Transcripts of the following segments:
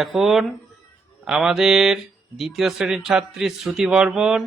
এখন আমাদের দ্বিতীয় শ্রেণীর ছাত্রী শ্রুতি বর্মন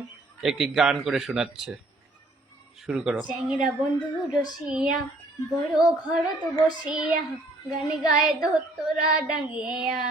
একটি গান করে শোনাচ্ছে। শুরু করো। চ্যাংরা বন্ধু রসিয়া বড় ঘর তো বসিয়া গান গায়ে ধোতরা ডাঙ্গিয়া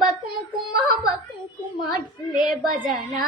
বাকুম কুমা ঢুলে বাজানা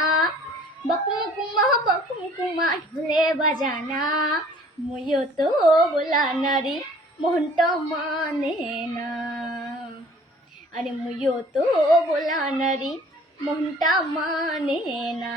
বাকুম কুমা ঢুলে বাজানা মুইও তো বলা নারী মনটা মানে না আরে মুইও তো বলা নারী মনটা মানে না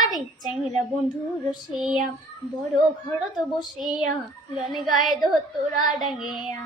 আরে চ্যাংরা বন্ধু রসিয়া বড় ঘর তো বসিয়া গান গায়ে ধোতরা ডাঙ্গিয়া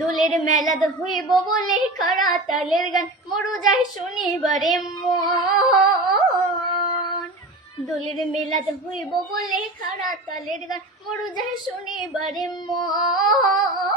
দোলের মেলা তো হইব বলে খাড়া তালের গান মরু যায় শনিবারে মন দোলের মেলা তো হইব বলে খাড়া তালের গান মরু যায় শনিবারে মন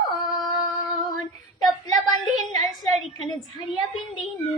টপলা বান্ধি নার্সারি খানে ঝাড়িয়া পিন্দিনু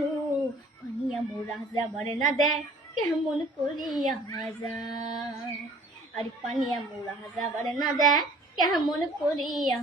পানিয়া মোরা যাবার না দেয় কেমন করিয়া যায় আরে পানিয়া মোরা যাবার না দেয় কেমন করিয়া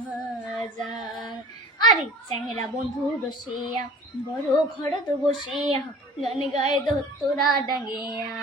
যায় আরে চ্যাংরা বন্ধু রসিয়া বড় ঘর তো বসিয়া গান গায়ে ধোতরা ডাঙ্গিয়া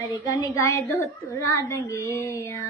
আরে গান গায়ে ধোতরা ডাঙ্গিয়া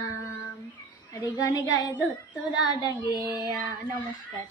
আরে গান গায়ে ধোতরা ডাঙ্গিয়া। নমস্কার।